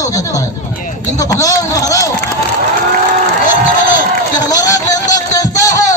हो सकता है? इनको भगाओ, इनको हराओ। कि हमारा नेता कैसा हो,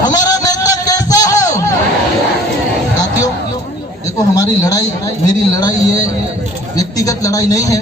हमारा नेता कैसा हो। साथियों देखो, हमारी लड़ाई, मेरी लड़ाई ये व्यक्तिगत लड़ाई नहीं है,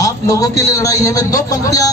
आप लोगों के लिए लड़ाई है। मैं दो पंक्तियां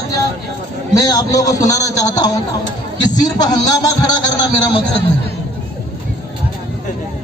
मैं आप लोगों को सुनाना चाहता हूं कि सिर्फ हंगामा खड़ा करना मेरा मकसद नहीं,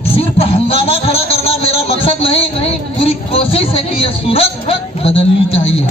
सिर्फ हंगामा खड़ा करना मेरा मकसद नहीं, पूरी कोशिश है कि यह सूरत बदलनी चाहिए।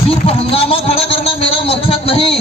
सिर्फ हंगामा खड़ा करना मेरा मकसद नहीं,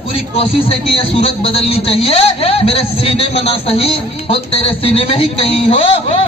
पूरी कोशिश है कि यह सूरत बदलनी चाहिए। मेरे सीने में ना सही हो, तेरे सीने में ही कहीं हो,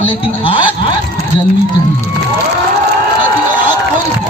लेकिन आग जलनी चाहिए। आग कौन सा?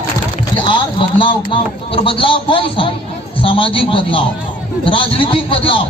ये आग बदलाव, और बदलाव कौन सा? सामाजिक बदलाव, राजनीतिक बदलाव,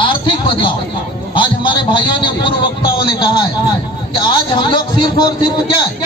आर्थिक बदलाव। आज हमारे भाइयों ने, पूर्व वक्ताओं ने कहा है कि आज हम लोग सिर्फ और सिर्फ क्या है,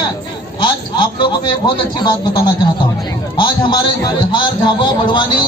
आज आप लोगों को एक बहुत अच्छी बात बताना चाहता हूँ। आज हमारे धार, झाबुआ, बड़वानी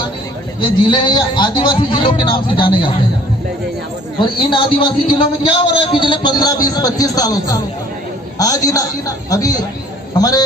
ये जिले हैं, ये आदिवासी जिलों के नाम से जाने जाते हैं। और इन आदिवासी जिलों में क्या हो रहा है पिछले 15, 20, 25 सालों से? आज अभी हमारे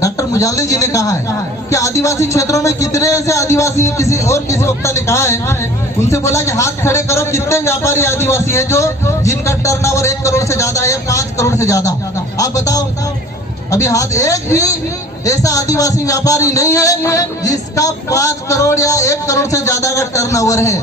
डॉक्टर मुजाल्दी जी ने कहा है कि आदिवासी क्षेत्रों में कितने ऐसे आदिवासी है, किसी वक्ता ने कहा है, उनसे बोला कि हाथ खड़े करो, कितने व्यापारी आदिवासी है जो जिनका टर्नओवर 1 करोड़ से ज्यादा है, 5 करोड़ से ज्यादा। आप बताओ, अभी हाथ एक भी ऐसा आदिवासी व्यापारी नहीं है जिसका 5 करोड़ या 1 करोड़ से ज्यादा का टर्नओवर है।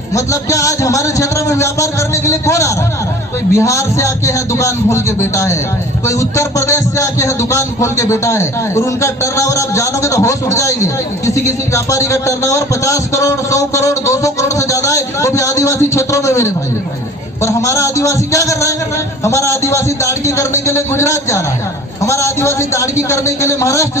मतलब क्या, आज हमारे क्षेत्र में व्यापार करने के लिए कौन आ रहा है? कोई बिहार से आके है दुकान खोल के बैठा है, कोई उत्तर प्रदेश से आके है दुकान खोल के बैठा है, और उनका टर्नओवर आप जानोगे तो होश उड़ जाएंगे। किसी व्यापारी का टर्नओवर 50 करोड़, 100 करोड़, 200 करोड़ से ज्यादा है, वो भी आदिवासी क्षेत्रों में मेरे भाई। और हमारा आदिवासी क्या कर रहा है? हमारा आदिवासी दाढ़ी करने के लिए गुजरात जा रहा है, हमारा आदिवासी दाढ़ी करने के लिए महाराष्ट्र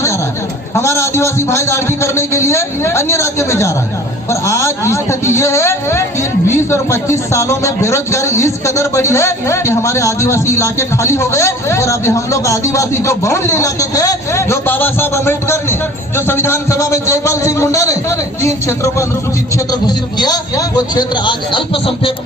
जा रहा है, हमारा आदिवासी भाई दाढ़ी करने के लिए अन्य राज्य में जा रहा है। पर आज स्थिति ये है कि 20 और 25 सालों में बेरोजगारी इस कदर बढ़ी है कि हमारे आदिवासी इलाके खाली हो गए। और अभी हम लोग आदिवासी जो बहुल्य इलाके थे, जो बाबा साहब अम्बेडकर ने, जो संविधान सभा में जयपाल सिंह मुंडा ने 3 क्षेत्रों को अनुसूचित क्षेत्र घोषित किया, वो क्षेत्र आज अल्पसंख्यक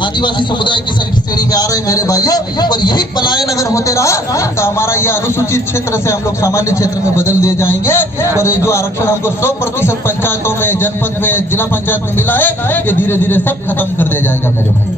आदिवासी समुदाय की श्रेणी में आ रहे मेरे भाइयों। और यही पलायन अगर होते रहा तो हमारा ये अनुसूचित क्षेत्र से हम लोग सामान्य क्षेत्र में बदल दिए जाएंगे। और ये जो आरक्षण हमको 100% पंचायतों में, जनपद में, जिला पंचायत में मिला है, ये धीरे धीरे सब खत्म कर दिया जाएगा मेरे भाई।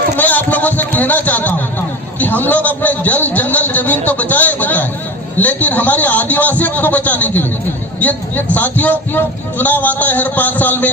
तो मैं आप लोगों से कहना चाहता हूँ कि हम लोग अपने जल, जंगल, जमीन तो बचाए, लेकिन हमारी आदिवासियों को बचाने के लिए ये साथियों, चुनाव आता है हर 5 साल में,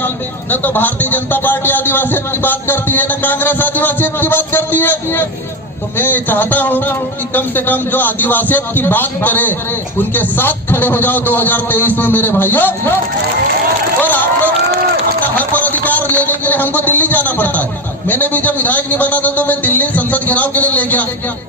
न तो भारतीय जनता पार्टी आदिवासियों की बात करती है, न कांग्रेस आदिवासियों की बात करती है। तो मैं चाहता हूं कि कम से कम जो आदिवासियों की बात करे, उनके साथ खड़े हो जाओ 2023 में मेरे भाइयों। और आप लोग अपना हक और अधिकार लेने के लिए हमको दिल्ली जाना पड़ता है। मैंने भी जब विधायक नहीं बना था तो मैं दिल्ली संसद घेराव के लिए ले गया,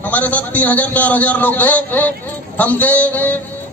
हमारे साथ 3000, 4000 लोग गए, हम गए,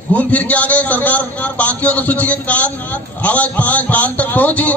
घूम फिर के आ गए। सरकार बाकी अनुसूची के आवाज कान तक पहुंची।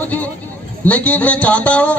लेकिन मैं चाहता हूं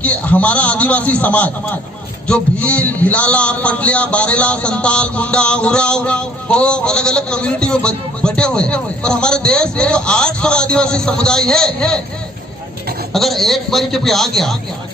कि हमारा आदिवासी समाज जो भील, भिलाला, पटलिया, बारेला, संताल, मुंडा, उराव, वो अलग अलग कम्युनिटी में बटे हुए, और हमारे देश में जो 800 आदिवासी समुदाय है, अगर एक मंच पे आ गया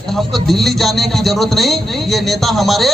तो हमको दिल्ली जाने की जरूरत नहीं। ये नेता हमारे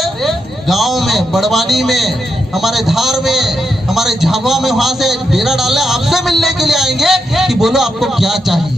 गांव में, बड़वानी में, हमारे धार में, हमारे झाबुआ में, वहां से डेरा डालने आपसे मिलने के लिए आएंगे कि बोलो आपको क्या चाहिए।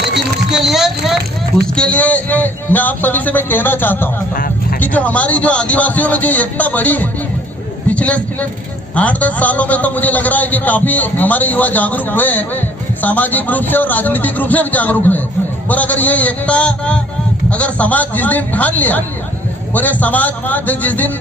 लेकिन उसके लिए मैं आप सभी से मैं कहना चाहता हूँ कि जो हमारी जो आदिवासियों में जो एकता बढ़ी है पिछले 8-10 सालों में, तो मुझे लग रहा है कि काफी हमारे युवा जागरूक हुए हैं, सामाजिक रूप से और राजनीतिक रूप से भी जागरूक है। और अगर ये एकता, अगर समाज जिस दिन ठान लिया, और ये समाज जिस दिन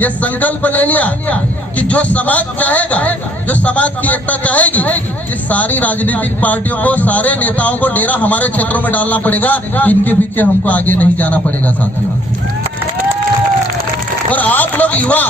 ये संकल्प ले लिया कि जो समाज चाहेगा, जो समाज की एकता चाहेगी, कि सारी राजनीतिक पार्टियों को, सारे नेताओं को डेरा हमारे क्षेत्रों में डालना पड़ेगा, इनके पीछे हमको आगे नहीं जाना पड़ेगा साथियों। और आप लोग युवा,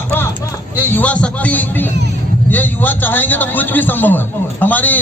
ये युवा शक्ति, ये युवा चाहेंगे तो कुछ भी संभव है। हमारी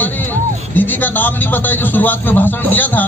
दीदी का नाम नहीं पता है जो शुरुआत में भाषण दिया था,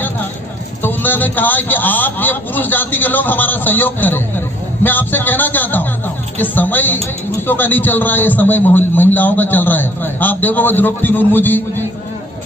तो उन्होंने कहा है कि आप ये पुरुष जाति के लोग हमारा सहयोग करें। मैं आपसे कहना चाहता हूँ कि समय पुरुषों का नहीं चल रहा है, ये समय महिलाओं का चल रहा है। आप देखो द्रौपदी मुर्मू जी,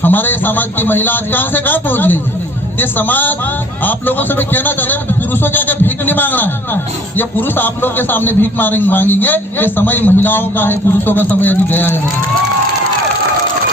हमारे समाज की महिला आज कहाँ से कहाँ पहुँच गई है। ये समाज, आप लोगों से मैं कहना चाहता हूँ पुरुषों के आगे भीख नहीं मांगना है। ये पुरुष आप लोग के सामने भीख मांगेंगे। ये समय महिलाओं का है, पुरुषों का समय अभी गया है।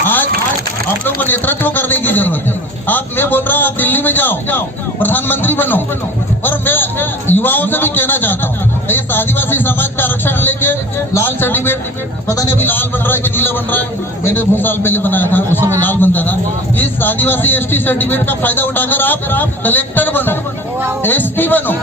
आज आप लोगों को नेतृत्व करने की जरूरत है। मैं बोल रहा हूँ, आप दिल्ली में जाओ, प्रधानमंत्री बनो। और मैं युवाओं से भी कहना चाहता हूँ, इस आदिवासी समाज का आरक्षण लेके लाल सर्टिफिकेट, पता नहीं अभी लाल बन रहा है कि नीला बन रहा है, मैंने बहुत साल पहले बनाया था, उस समय लाल बनता था। इस आदिवासी एसटी सर्टिफिकेट का फायदा उठाकर आप कलेक्टर बनो, एसपी बनो,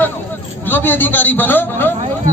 जो भी अधिकारी बनो,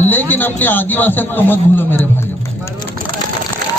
लेकिन अपने आदिवासियों को मत भूलो मेरे भाई।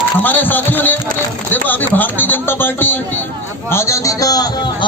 हमारे साथियों ने देखो, अभी भारतीय जनता पार्टी आजादी का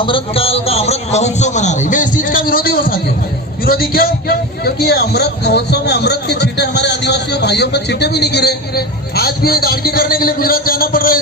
अमृत काल का अमृत महोत्सव मना रही। मैं इस चीज का विरोधी हूँ साथियों। विरोधी क्यों? क्योंकि ये अमृत महोत्सव में अमृत के छींटे हमारे आदिवासियों भाइयों पर छींटे भी नहीं गिरे। आज भी दाड़की करने के लिए गुजरात जाना पड़ रहा है।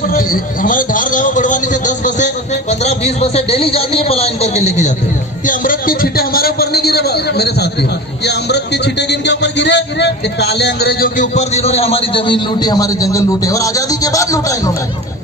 हमारे धार गाँव बड़वानी से 10 बसें 15-20 बसें डेली जाती है, पलायन करके लेके जाते हैं। ये अमृत के छींटे हमारे ऊपर नहीं गिरे मेरे साथियों। ये अमृत के छींटे किनके ऊपर गिरे? ये काले अंग्रेजों के ऊपर, जिन्होंने हमारी जमीन लूटी, हमारे जंगल लूटे, और आजादी के बाद लूटा इन्होंने।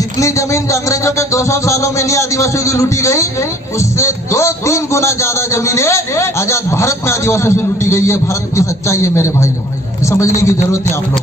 जितनी जमीन अंग्रेजों के 200 सालों में नहीं आदिवासियों की लूटी गई, उससे 2-3 गुना ज्यादा जमीनें आजाद भारत में आदिवासियों से लूटी गई है। भारत की सच्चाई है मेरे भाइयों, समझने की जरूरत है आप लोग।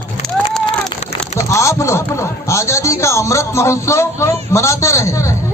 तो आप लोग आजादी का अमृत महोत्सव मनाते रहे।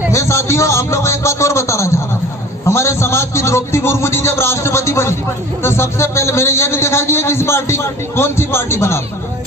मैं साथियों आप लोगों को एक बात और बताना चाह रहा हूँ। हमारे समाज की द्रौपदी मुर्मू जी जब राष्ट्रपति बनी, तो सबसे पहले मैंने ये नहीं देखा कि ये किस पार्टी, कौन सी पार्टी बना,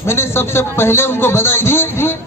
मैंने सबसे पहले उनको बधाई दी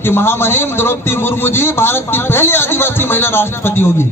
कि महामहिम द्रौपदी मुर्मू जी भारत की पहली आदिवासी महिला राष्ट्रपति होगी।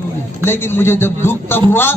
लेकिन मुझे जब दुख तब हुआ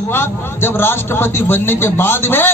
जब राष्ट्रपति बनने के बाद में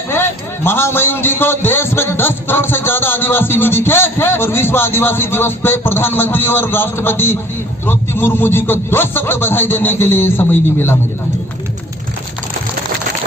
महामहिम जी को देश में 10 करोड़ से ज्यादा आदिवासी नहीं दिखे, और विश्व आदिवासी दिवस पे प्रधानमंत्री और राष्ट्रपति द्रौपदी मुर्मू जी को 2 शब्द बधाई देने के लिए समय नहीं मिला मुझे।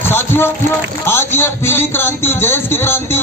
साथियों, आज ये पीली क्रांति, जयेश की क्रांति,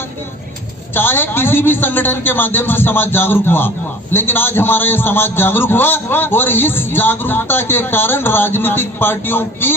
चाहे किसी भी संगठन के माध्यम से समाज जागरूक हुआ, लेकिन आज हमारा ये समाज जागरूक हुआ, और इस जागरूकता के कारण राजनीतिक पार्टियों की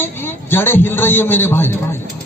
जड़ें हिल रही है मेरे भाई।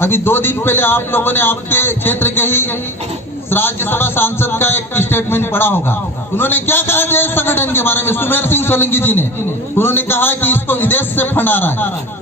अभी 2 दिन पहले आप लोगों ने आपके क्षेत्र के ही राज्यसभा सांसद का एक स्टेटमेंट पढ़ा होगा। उन्होंने क्या कहा जय संगठन के बारे में, सुमेर सिंह सोलंकी जी ने, उन्होंने कहा कि इसको विदेश से फंड आ रहा है।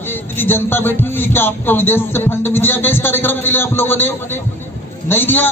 ये इतनी जनता बैठी हुई, क्या आपको विदेश से फंड भी दिया क्या इस कार्यक्रम के लिए? आप लोगों ने नहीं दिया।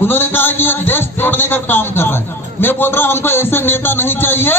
उन्होंने कहा कि ये देश तोड़ने का काम कर रहा है। मैं बोल रहा हूं, हमको ऐसे नेता नहीं चाहिए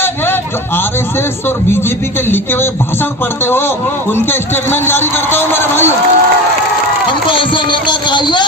जो आरएसएस और बीजेपी के लिखे हुए भाषण पढ़ते हो, उनके स्टेटमेंट जारी करते हो मेरे भाइयों। हमको ऐसे नेता चाहिए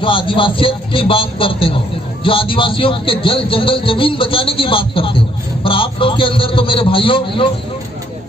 जो आदिवासियों की बात करते हो, जो आदिवासियों के जल जंगल जमीन बचाने की बात करते हो। और आप लोग के अंदर तो मेरे भाइयों,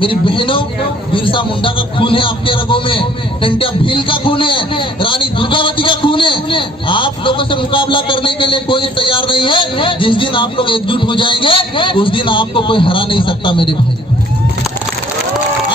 मेरी बहनों, बिरसा मुंडा का खून है आपके रगों में, टंटिया भील का खून है, रानी दुर्गावती का खून है। आप लोगों से मुकाबला करने के लिए कोई तैयार नहीं है। जिस दिन आप लोग एकजुट हो जाएंगे, उस दिन आपको कोई हरा नहीं सकता मेरे भाई।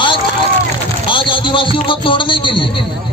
आज आदिवासियों को तोड़ने के लिए,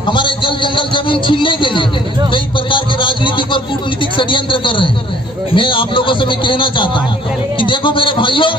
हमारे जल जंगल जमीन छीनने के लिए कई प्रकार के राजनीतिक और कूटनीतिक षड्यंत्र कर रहे हैं। मैं आप लोगों से मैं कहना चाहता हूँ कि देखो मेरे भाइयों,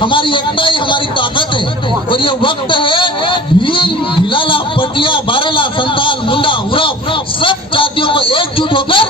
हमारी एकता ही हमारी ताकत है, और ये वक्त है भील, भिलाला, पटिया, बारेला, संताल, मुंडा, उराव सब जातियों को एकजुट होकर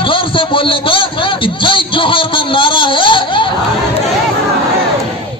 जोर से बोलने का कि जय जोहर का नारा है।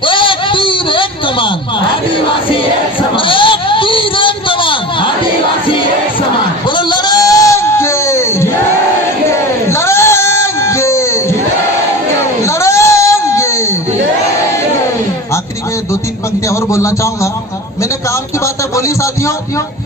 एक तीर एक कमान, आदिवासी एक समान, एक तीर एक कमान, आदिवासी एक समान। बोलो लड़ेंगे, आखिरी में 2-3 पंक्तियां और बोलना चाहूंगा। मैंने काम की बातें बोली साथियों,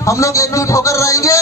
हम लोग एकजुट होकर रहेंगे,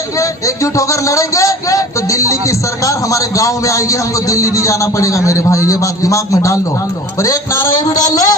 एकजुट होकर लड़ेंगे, तो दिल्ली की सरकार हमारे गांव में आएगी। हमको दिल्ली नहीं जाना पड़ेगा मेरे भाई, ये बात दिमाग में डाल लो। और एक नारा ये भी डाल लो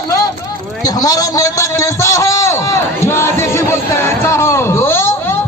कि हमारा नेता कैसा हो, जो आदिवासी बोलता ऐसा हो, जो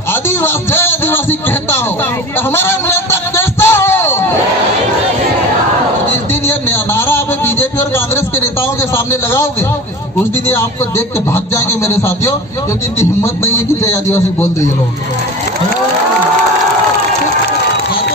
आदिवासी कहता हो। तो हमारा नेता कैसा हो, जिस दिन ये नारा आप बीजेपी और कांग्रेस के नेताओं के सामने लगाओगे, उस दिन ये आपको देख के भाग जाएंगे मेरे साथियों, क्योंकि इनकी हिम्मत नहीं है कि जय आदिवासी बोल दे ये लोग।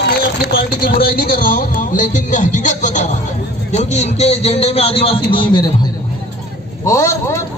मैं अपनी पार्टी की बुराई नहीं कर रहा हूँ, लेकिन मैं हकीकत बता रहा हूँ, क्योंकि इनके एजेंडे में आदिवासी नहीं है मेरे भाई। और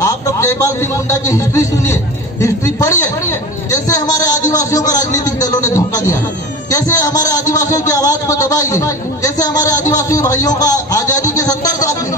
आप लोग जयपाल सिंह मुंडा की हिस्ट्री सुनिए, हिस्ट्री पढ़िए, कैसे हमारे आदिवासियों को राजनीतिक दलों ने धोखा दिया, कैसे हमारे आदिवासियों की आवाज को दबाई गई, कैसे हमारे आदिवासी भाइयों का आजादी के 70 साल में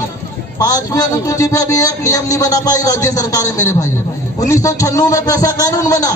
5वीं अनुसूची पे भी एक नियम नहीं बना पाई राज्य सरकारें मेरे भाई। 1996 में पैसा कानून बना,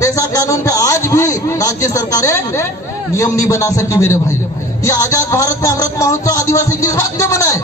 पैसा कानून पे आज भी राज्य सरकारें नियम नहीं बना सकी मेरे भाई। ये आजाद भारत में अमृत महोत्सव आदिवासी किस बात के बनाए?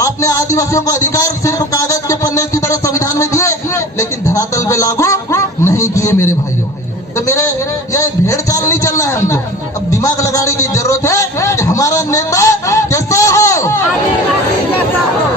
आपने आदिवासियों को अधिकार सिर्फ कागज के पन्ने की तरह संविधान में दिए, लेकिन धरातल पे लागू नहीं किए मेरे भाइयों। तो मेरे ये भेड़ चाल नहीं चलना है हमको, अब दिमाग लगाने की जरूरत है कि हमारा नेता कैसा हो,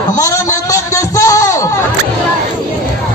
हमारा नेता कैसा हो।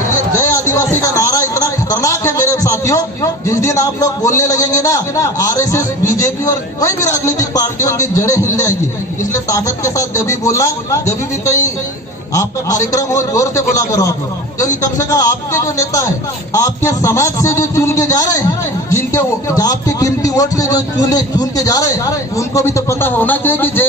ये जय आदिवासी का नारा इतना खतरनाक है मेरे साथियों, जिस दिन आप लोग बोलने लगेंगे ना आरएसएस, बीजेपी और कोई भी राजनीतिक पार्टियों की जड़ें हिल जाएगी। इसलिए ताकत के साथ जब भी बोलना, जब भी कहीं आपका कार्यक्रम हो जोर से बोला करो आप लोग, क्योंकि कम से कम आपके जो नेता है, आपके समाज से जो चुन के जा रहे हैं, जिनके आपके कीमती वोट से जो चुन के जा रहे हैं, उनको भी तो पता होना चाहिए कि जय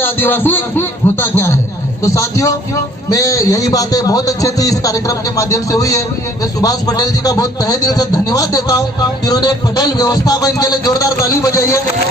आदिवासी होता क्या है। तो साथियों, मैं यही बातें बहुत अच्छी थी इस कार्यक्रम के माध्यम से हुई है। मैं सुभाष पटेल जी का बहुत तहे दिल से धन्यवाद देता हूँ, इन्होंने एक पटेल व्यवस्था को इनके लिए जोरदार ताली बजाई है।